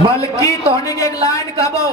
बल्कि तोहनी के एक लाइन कहबो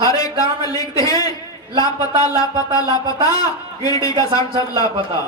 हर एक गांव में लिख दे लापता लापता लापता गिरडी का सांसद लापता।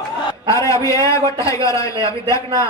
अरे अभी एगो टाइगर आए अभी देखना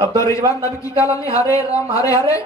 अब तो रिजवान नबी की काल नहीं हरे राम हरे हरे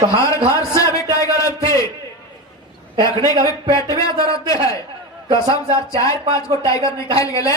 तो हर घर से अभी टाइगर अब थे एखने कभी पेट में दर्द है कसम से 4-5 को टाइगर निकाल गए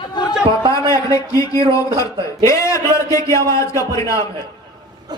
पता नहीं एखने की रोग धरते। एक लड़के की आवाज का परिणाम है,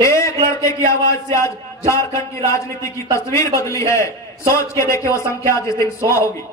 एक लड़के की आवाज से आज झारखंड की राजनीति की तस्वीर बदली है। सोच के देखिए वो संख्या जिस दिन 100 होगी,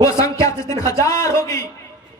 वो संख्या जिस दिन 1000 होगी,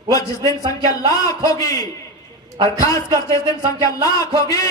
वो जिस दिन संख्या लाख होगी और खासकर जिस दिन संख्या लाख होगी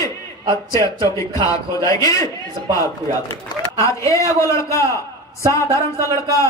अच्छे अच्छों की खाक हो जाएगी। इस बात को याद रखिए। आज एक वो लड़का साधारण सा लड़का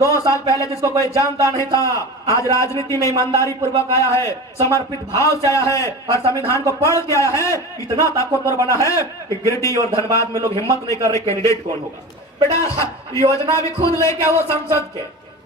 2 साल पहले जिसको कोई जानता नहीं था आज राजनीति में ईमानदारी पूर्वक आया है, समर्पित भाव से आया है और संविधान को पढ़ के आया है। इतना ताकतवर बना है कि गिरिडीह और धनबाद में लोग हिम्मत नहीं कर रहे कैंडिडेट कौन होगा। बेटा योजना भी खुद लेके आओ संसद के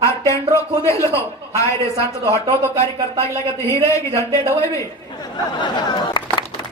और टेंडरो खुद लो। हाय रे संसद हटो तो कार्यकर्ता की लगे ही रहेगी झंडे ढोए भी।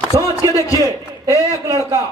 सोच के देखिए एक लड़का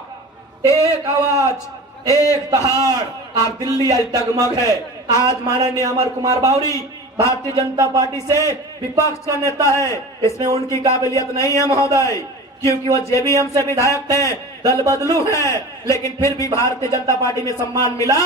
एक आवाज एक दहाड़ और दिल्ली आज डगमग है। आज माननीय अमर कुमार बावरी भारतीय जनता पार्टी से विपक्ष का नेता है, इसमें उनकी काबिलियत नहीं है महोदय, क्योंकि वो जेबीएम से विधायक थे, दल बदलू है, लेकिन फिर भी भारतीय जनता पार्टी में सम्मान मिला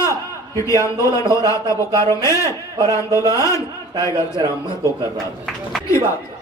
क्योंकि आंदोलन हो रहा था बोकारो में और आंदोलन टाइगर जयराम महतो कर रहा था। की बात है,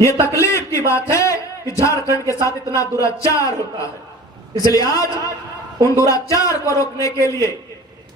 ये तकलीफ की बात है कि झारखंड के साथ इतना दुराचार होता है। इसलिए आज उन दुराचार को रोकने के लिए,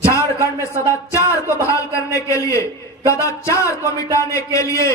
झारखंड में सदाचार को बहाल करने के लिए, कदाचार को मिटाने के लिए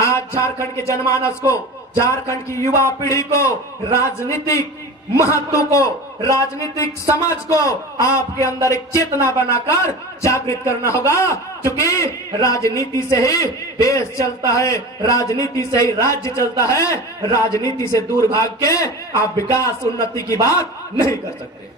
आज झारखंड के जनमानस को, झारखंड की युवा पीढ़ी को राजनीतिक महत्व को, राजनीतिक समझ को आपके अंदर एक चेतना बनाकर जागृत करना होगा। क्योंकि राजनीति से ही देश चलता है, राजनीति से ही राज्य चलता है, राजनीति से दूर भाग के आप विकास उन्नति की बात नहीं कर सकते।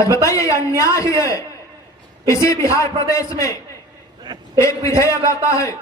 आज बताइए ये अन्याय ही है। इसी बिहार प्रदेश में एक विधेयक आता है,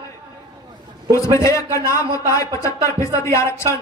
उस विधेयक का नाम होता है 75% आरक्षण।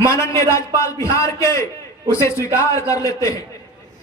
माननीय राज्यपाल बिहार के उसे स्वीकार कर लेते हैं।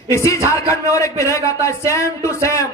इसी झारखंड में और एक विधेयक आता है सेम टू सेम,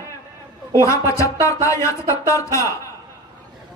वहां 75 था, यहां 77 था।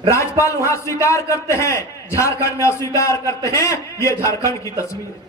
राज्यपाल वहां स्वीकार करते हैं, झारखंड में अस्वीकार करते हैं। ये झारखंड की तस्वीर है।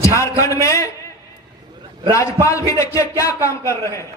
झारखंड में राज्यपाल भी देखिए क्या काम कर रहे हैं,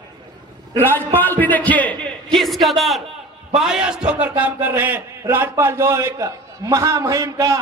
राज्यपाल भी देखिए किस कदर बायस्ड होकर काम कर रहे हैं। राज्यपाल जो एक महामहिम का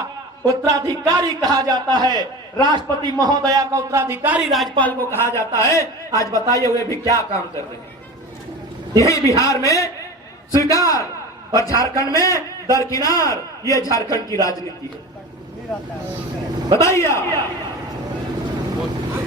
उत्तराधिकारी कहा जाता है, राष्ट्रपति महोदया का उत्तराधिकारी राज्यपाल को कहा जाता है। आज बताइए वे भी क्या काम कर रहे हैं। यही बिहार में स्वीकार और झारखंड में दरकिनार। ये झारखंड की राजनीति है, बताइए आप।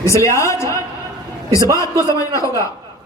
इसलिए आज इस बात को समझना होगा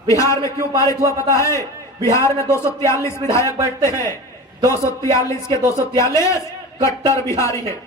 बिहार में क्यों पारित हुआ पता है। बिहार में 243 विधायक बैठते हैं, 243 के 243 कट्टर बिहारी हैं।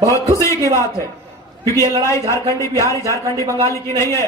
बहुत खुशी की बात है क्योंकि ये लड़ाई झारखंडी बिहारी, झारखंडी बंगाली की नहीं है।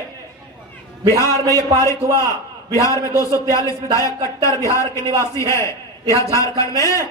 बिहार में ये पारित हुआ, बिहार में 243 विधायक कट्टर बिहार के निवासी हैं। यहाँ झारखंड में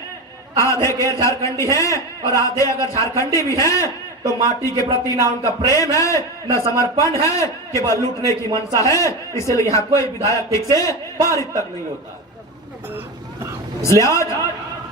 आधे गैर झारखंडी हैं और आधे अगर झारखंडी भी हैं तो माटी के प्रति ना उनका प्रेम है, न समर्पण है, केवल लूटने की मंशा है। इसलिए यहाँ कोई विधायक ठीक से पारित तक नहीं होता। इसलिए आज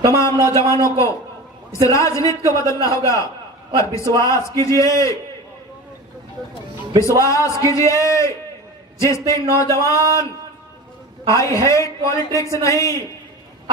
तमाम नौजवानों को इस राजनीति को बदलना होगा और विश्वास कीजिए, विश्वास कीजिए। जिस दिन नौजवान आई हेट पॉलिटिक्स नहीं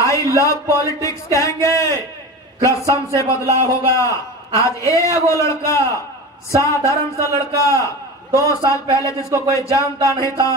आई लव पॉलिटिक्स कहेंगे, कसम से बदलाव होगा। आज एक वो लड़का साधारण सा लड़का 2 साल पहले जिसको कोई जानता नहीं था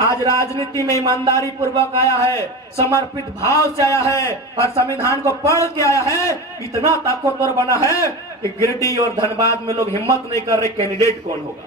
आज राजनीति में ईमानदारी पूर्वक आया है, समर्पित भाव से आया है और संविधान को पढ़ के आया है। इतना ताकतवर बना है कि गिरिडीह और धनबाद में लोग हिम्मत नहीं कर रहे कैंडिडेट कौन होगा।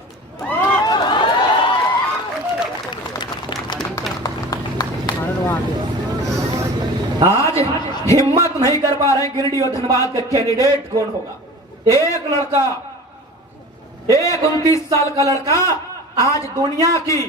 आज हिम्मत नहीं कर पा रहे गिरिडीह और धनबाद के कैंडिडेट कौन होगा। एक लड़का, एक 29 साल का लड़का आज दुनिया की,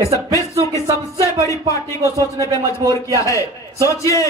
इस विश्व की सबसे बड़ी पार्टी को सोचने पे मजबूर किया है। सोचिए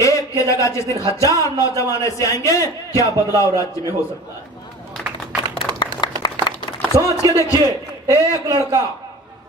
एक की जगह जिस दिन 1000 नौजवान ऐसे आएंगे, क्या बदलाव राज्य में हो सकता है। सोच के देखिए, एक लड़का,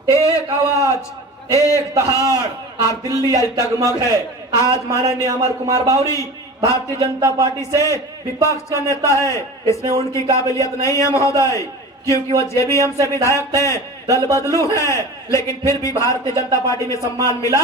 एक आवाज, एक दहाड़, और दिल्ली आज डगमग है। आज माननीय अमर कुमार बावरी भारतीय जनता पार्टी से विपक्ष का नेता है, इसमें उनकी काबिलियत नहीं है महोदय, क्योंकि वो जेबीएम से विधायक थे, दल बदलू है, लेकिन फिर भी भारतीय जनता पार्टी में सम्मान मिला,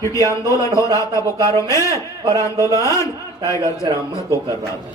क्योंकि आंदोलन हो रहा था बोकारो में, और आंदोलन टाइगर जयराम महतो कर रहा था।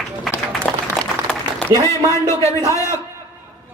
यही मांडू के विधायक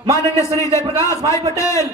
माननीय श्री जयप्रकाश भाई पटेल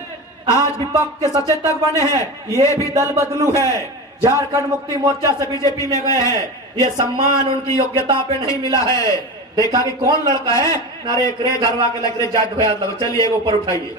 आज विपक्ष के सचेतक बने हैं, ये भी दल बदलू है, झारखंड मुक्ति मोर्चा से बीजेपी में गए हैं। ये सम्मान उनकी योग्यता पे नहीं मिला है। देखा कि कौन लड़का है, नारे करे घरवा के लग रहे जाट भैया लगो, चलिए एक ऊपर उठाइए,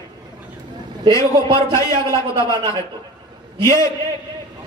एक को ऊपर उठाइए, अगला को दबाना है। तो ये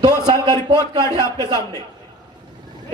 2 साल का रिपोर्ट कार्ड है आपके सामने।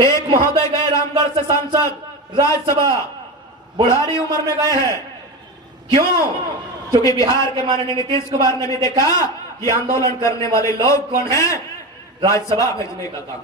एक महोदय गए रामगढ़ से सांसद राज्यसभा, बुढ़ारी उम्र में गए हैं। क्यों? क्योंकि बिहार के माननीय नीतीश कुमार ने भी देखा कि आंदोलन करने वाले लोग कौन हैं, राज्यसभा भेजने का काम।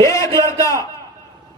एक लड़का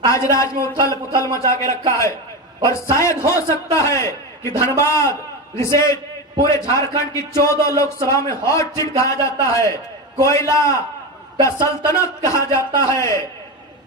आज राज्य में उथल पुथल मचा के रखा है, और शायद हो सकता है कि धनबाद, जिसे पूरे झारखंड की 14 लोकसभा में हॉट सीट कहा जाता है, कोयला का सल्तनत कहा जाता है,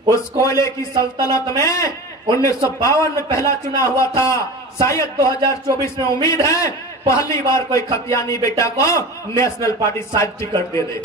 उस कोयले की सल्तनत में 1952 में पहला चुनाव हुआ था। शायद 2024 में उम्मीद है पहली बार कोई खतियानी बेटा को नेशनल पार्टी शायद टिकट दे दे।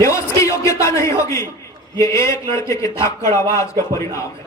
ये उसकी योग्यता नहीं होगी, ये एक लड़के की धाकड़ आवाज का परिणाम है।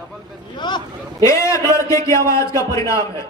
एक लड़के की आवाज का परिणाम है।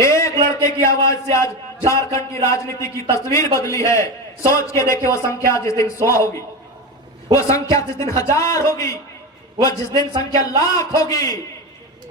एक लड़के की आवाज से आज झारखंड की राजनीति की तस्वीर बदली है। सोच के देखे, वो संख्या जिस दिन 100 होगी, वो संख्या जिस दिन 1000 होगी, वो जिस दिन संख्या लाख होगी,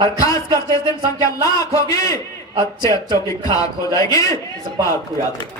और खासकर जिस दिन संख्या लाख होगी, अच्छे अच्छों की खाक हो जाएगी। इस बात को याद रखिए।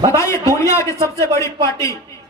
बताइए, दुनिया की सबसे बड़ी पार्टी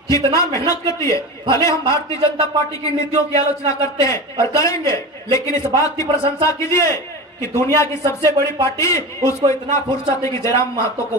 कितना मेहनत करती है। भले हम भारतीय जनता पार्टी की नीतियों की आलोचना करते हैं और करेंगे, लेकिन इस बात की प्रशंसा कीजिए कि दुनिया की सबसे बड़ी पार्टी, उसको इतना फुर्सत है कि जयराम महतो को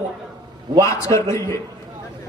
वॉच कर रही है,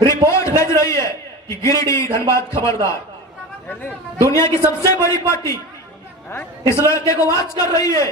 रिपोर्ट भेज रही है कि गिरिडीह धनबाद खबरदार। दुनिया की सबसे बड़ी पार्टी इस लड़के को वॉच कर रही है,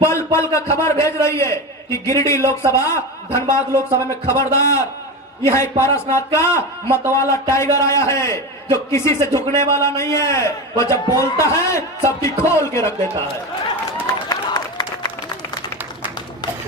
पल पल का खबर भेज रही है कि गिरिडीह लोकसभा, धनबाद लोकसभा में खबरदार। यह एक पारसनाथ का मतवाला टाइगर आया है, जो किसी से झुकने वाला नहीं है। वो जब बोलता है सबकी खोल के रख देता है।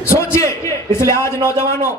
सोचिए, इसलिए आज नौजवानों,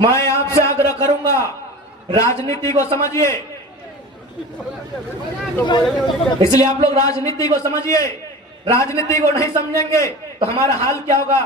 मैं आपसे आग्रह करूंगा, राजनीति को समझिए। इसलिए आप लोग राजनीति को समझिए। राजनीति को नहीं समझेंगे तो हमारा हाल क्या होगा।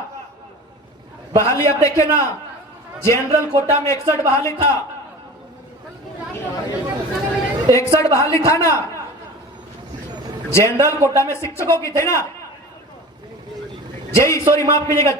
बहाली आप देखे ना, जनरल कोटा में 61 बहाली था, 61 बहाली था ना, जनरल कोटा में शिक्षकों की थे ना, जेई, सॉरी माफ कीजिएगा,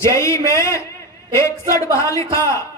जेई में 61 बहाली था।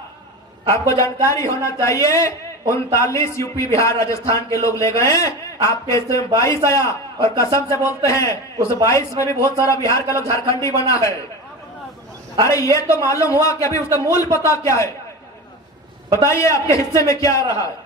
आपको जानकारी होना चाहिए, 39 यूपी बिहार राजस्थान के लोग ले गए, आपके हिस्से में 22 आया, और कसम से बोलते हैं उस 22 में भी बहुत सारा बिहार का लोग झारखंडी बना है। अरे ये तो मालूम हुआ कि अभी उसका मूल पता क्या है। बताइए आपके हिस्से में क्या आ रहा है,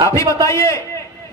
आप ही बताइए।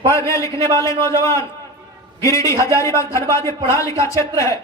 पढ़ने लिखने वाले नौजवान, गिरिडीह, हजारीबाग, धनबाद, ये पढ़ा लिखा क्षेत्र है,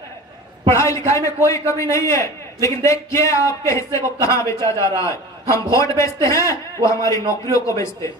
पढ़ाई लिखाई में कोई कमी नहीं है, लेकिन देखिए आपके हिस्से को कहां बेचा जा रहा है। हम वोट बेचते हैं, वो हमारी नौकरियों को बेचते हैं।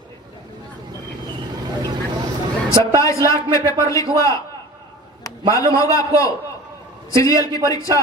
27 लाख में पेपर लीक हुआ, मालूम होगा आपको, सीजीएल की परीक्षा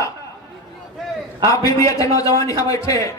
आप भी दिए थे, नौजवान यहां बैठे हैं।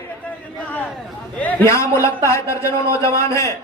यहां मुझे लगता है दर्जनों नौजवान हैं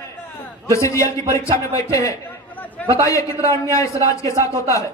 जो सीजीएल की परीक्षा में बैठे हैं। बताइए कितना अन्याय इस राज्य के साथ होता है।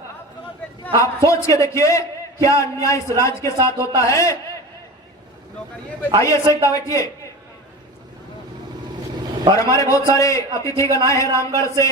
आप सोच के देखिए क्या अन्याय इस राज्य के साथ होता है। आइए सीधा बैठिए। और हमारे बहुत सारे अतिथिगण आए हैं रामगढ़ से,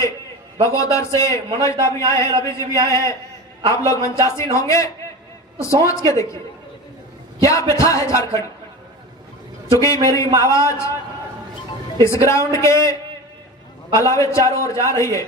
बगोदर से, मनोज दा भी आए हैं, रवि जी भी आए हैं। आप लोग मंचासीन होंगे तो सोच के देखिए क्या व्यथा है झारखंड। चूंकि मेरी आवाज इस ग्राउंड के अलावे चारों ओर जा रही है,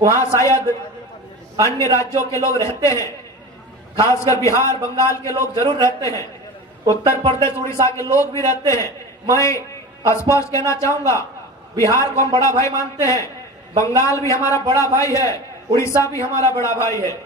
वहां शायद अन्य राज्यों के लोग रहते हैं, खासकर बिहार बंगाल के लोग जरूर रहते हैं, उत्तर प्रदेश उड़ीसा के लोग भी रहते हैं। मैं स्पष्ट कहना चाहूंगा, बिहार को हम बड़ा भाई मानते हैं, बंगाल भी हमारा बड़ा भाई है, उड़ीसा भी हमारा बड़ा भाई है।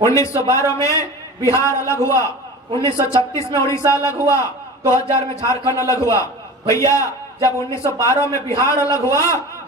1912 में बिहार अलग हुआ, 1936 में उड़ीसा अलग हुआ, 2000 में झारखंड अलग हुआ। भैया जब 1912 में बिहार अलग हुआ,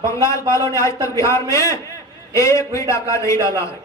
बंगाल वालों ने आज तक बिहार में एक भी डाका नहीं डाला है।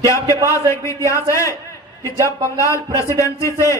क्या आपके पास एक भी इतिहास है कि जब बंगाल प्रेसिडेंसी से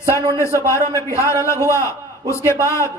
सन 1912 में बिहार अलग हुआ, उसके बाद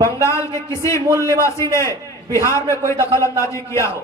बंगाल के किसी मूल निवासी ने बिहार में कोई दखल अंदाजी किया हो?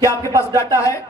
क्या आपके पास डाटा है?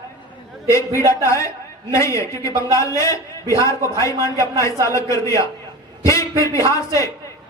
एक भी डाटा है? नहीं है, क्योंकि बंगाल ने बिहार को भाई मान के अपना हिस्सा अलग कर दिया। ठीक फिर बिहार से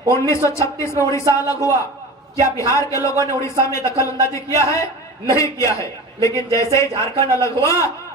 1936 में उड़ीसा अलग हुआ। क्या बिहार के लोगों ने उड़ीसा में दखल अंदाजी किया है? नहीं किया है। लेकिन जैसे ही झारखंड अलग हुआ,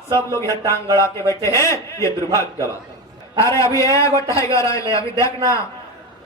सब लोग यहाँ टांग गड़ा के बैठे हैं। ये दुर्भाग्य का बात है। अरे अभी एगो टाइगर आए, अभी देखना,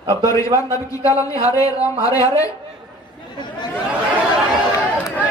अब तो रिजवान नबी की काल नहीं, हरे राम हरे हरे,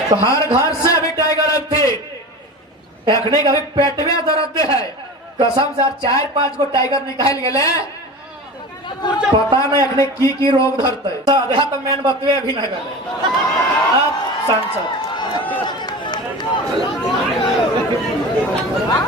तो हर घर से अभी टाइगर अब थे। एखने कभी पेटवे दर्द है, कसम से 4-5 को टाइगर निकाल गए, पता नहीं एखने की रोग धरते तो मैन बतवे भी नहीं गए। अब सांसद,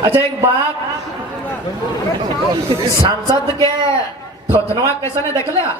अच्छा एक बात, सांसद के थोथनवा कैसा नहीं देख लिया?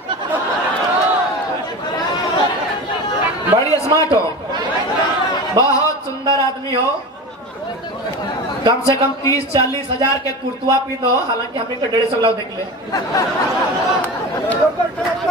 बड़ी स्मार्ट हो, बहुत सुंदर आदमी हो, कम से कम 30-40 हजार के कुर्तुआ पिनो, हालांकि हमने तो 150 लाख देख ले,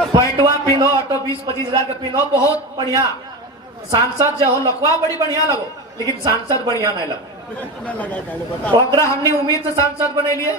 पैंटवा पिनो, ऑटो 20-25 हजार के पिनो, बहुत बढ़िया। सांसद जो हो लखवा बड़ी बढ़िया लगो, लेकिन सांसद बढ़िया नहीं लगो। ओकरा हमने उम्मीद से सांसद बने लिए,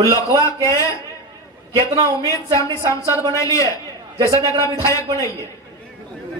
लखवा के कितना उम्मीद से हमने सांसद बने लिए, जैसे विधायक बने लिए,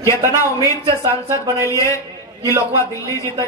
कितना उम्मीद से सांसद बने लिए कि लोकवा दिल्ली जीते,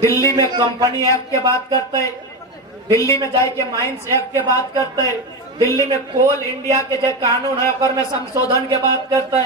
दिल्ली में कंपनी एक्ट के बात करते, दिल्ली में जाके माइंस एक्ट के बात करते, दिल्ली में कोल इंडिया के जो कानून है ओकर में संशोधन के बात करते,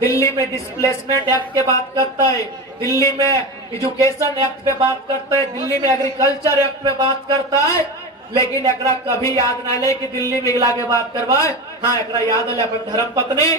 दिल्ली में डिस्प्लेसमेंट एक्ट के बात करते है, दिल्ली में एजुकेशन एक्ट पे बात करते है, दिल्ली में एग्रीकल्चर एक्ट पे बात करता है। लेकिन एकरा कभी याद ना ले कि दिल्ली में इगला के बात करवाए। हाँ, एकरा याद है अपन धर्म पत्नी,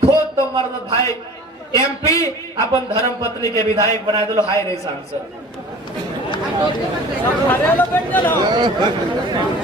खुद तो मर्द भाई एमपी अपन धर्म पत्नी के विधायक बना दिलो। हाय रे सांसद,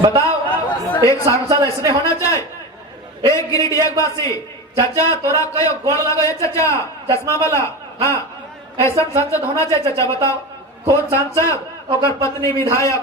बताओ एक सांसद ऐसे होना चाहिए। एक गिरिडीह वासी, चाचा तोरा कयो गोड़ लगो है चाचा चश्मा वाला, हाँ ऐसा सांसद होना चाहिए चाचा। बताओ, खुद सांसद और पत्नी विधायक।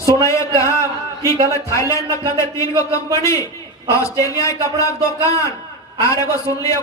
सुनाइए कहा कि गलत थाईलैंड न कंदे 3 गो कंपनी, ऑस्ट्रेलिया कपड़ा के दुकान, आर एगो सुन लिया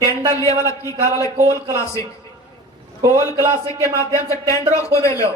टेंडर लिए वाला की कहा वाला कोल क्लासिक, कोल क्लासिक के माध्यम से टेंडरों खुदे लो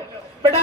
बेटा,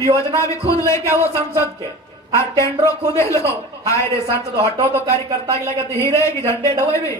योजना भी खुद ले क्या वो संसद के, और टेंडरों खुदे लो। हाय रे सांसद हटो तो कार्यकर्ता की लगे ही रहेगी, झंडे ढोए भी।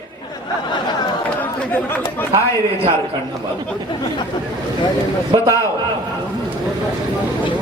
हाय रे झारखंड, बताओ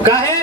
कहे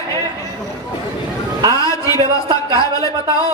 आज ये व्यवस्था कहे वाले बताओ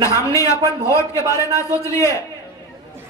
न, हमने अपन वोट के बारे में सोच लिए।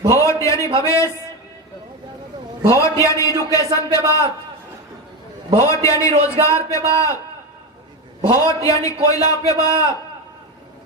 वोट यानी भविष्य, वोट यानी एजुकेशन पे बात, वोट यानी रोजगार पे बात, वोट यानी कोयला पे बात,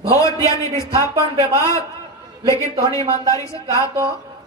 वोट यानी विस्थापन पे बात। लेकिन तो ईमानदारी से कहा तो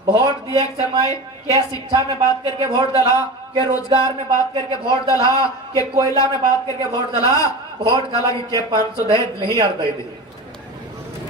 वोट दिए के समय क्या शिक्षा में बात करके वोट दला, के रोजगार में बात करके वोट दला, के कोयला में बात करके वोट दला, वोट दला की के 500 दे नहीं यार दे दी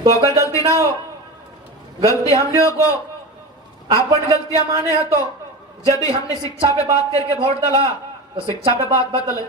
तो अगर गलती ना हो, गलती हमने को अपन गलतियां माने है तो यदि हमने शिक्षा पे बात करके वोट दला तो शिक्षा पे बात बदले,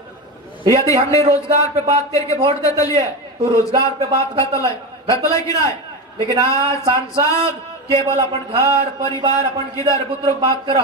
यदि हमने रोजगार पे बात करके वोट दे दिए तो रोजगार पे बात बदले कि नहीं। लेकिन आज सांसद केवल अपन घर परिवार अपन किधर पुत्र बात कर,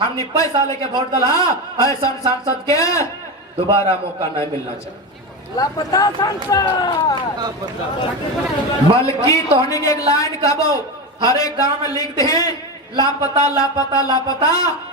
हमने पैसा लेके वोट दला, ऐसा सांसद के दोबारा मौका नहीं मिलना चाहिए। लापता सांसद, बल्कि तोहनी एक लाइन कहबो हर एक गांव में लिख दे, लापता लापता लापता,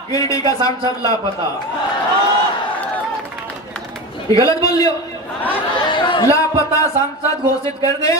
गिरिडीह का सांसद लापता। ये गलत बोल लियो, लापता सांसद घोषित कर दे।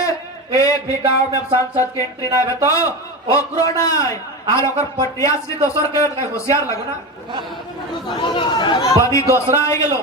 एक भी गांव में अब सांसद की एंट्री ना तो ओकरो नहीं, आर ओकर पटिया से दोसर के होशियार लगो ना, बदी दोसरा आ गेलो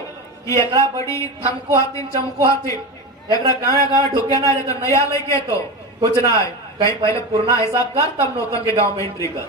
कि एकरा बड़ी थमको हथिन चमको हथिन, एकरा गाँव गाँव ढुके ना तो नया लेके तो कुछ ना है, कहीं पहले पुराना हिसाब कर तब नौतन के गांव में एंट्री कर।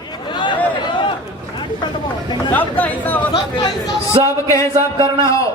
सबके हिसाब करना हो।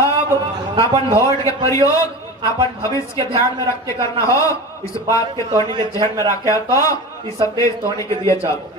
अब अपन वोट के प्रयोग अपन भविष्य के ध्यान में रख के करना हो, इस बात के तोहनी के जहन में रखे तो इस संदेश तोहनी के दिए चलो।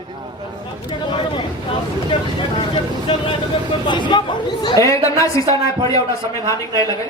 एकदम ना शीशा ना फड़ी उठा संवैधानिक नहीं लगे।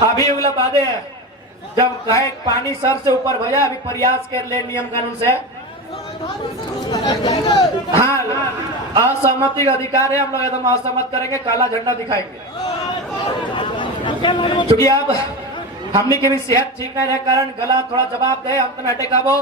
अभी अगला बातें है, जब कहे पानी सर से ऊपर भजा, अभी प्रयास कर ले नियम कानून से। हाँ, असहमति का अधिकार है, हम लोग एकदम असहमत करेंगे, काला झंडा दिखाएंगे। क्योंकि अब हमने की भी सेहत ठीक नहीं रहे कारण गला थोड़ा जवाब दे, हम तो हटे का वो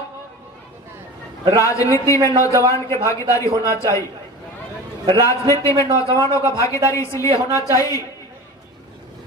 राजनीति में नौजवान के भागीदारी होना चाहिए। राजनीति में नौजवानों का भागीदारी इसलिए होना चाहिए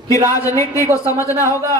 कि राजनीति को समझना होगा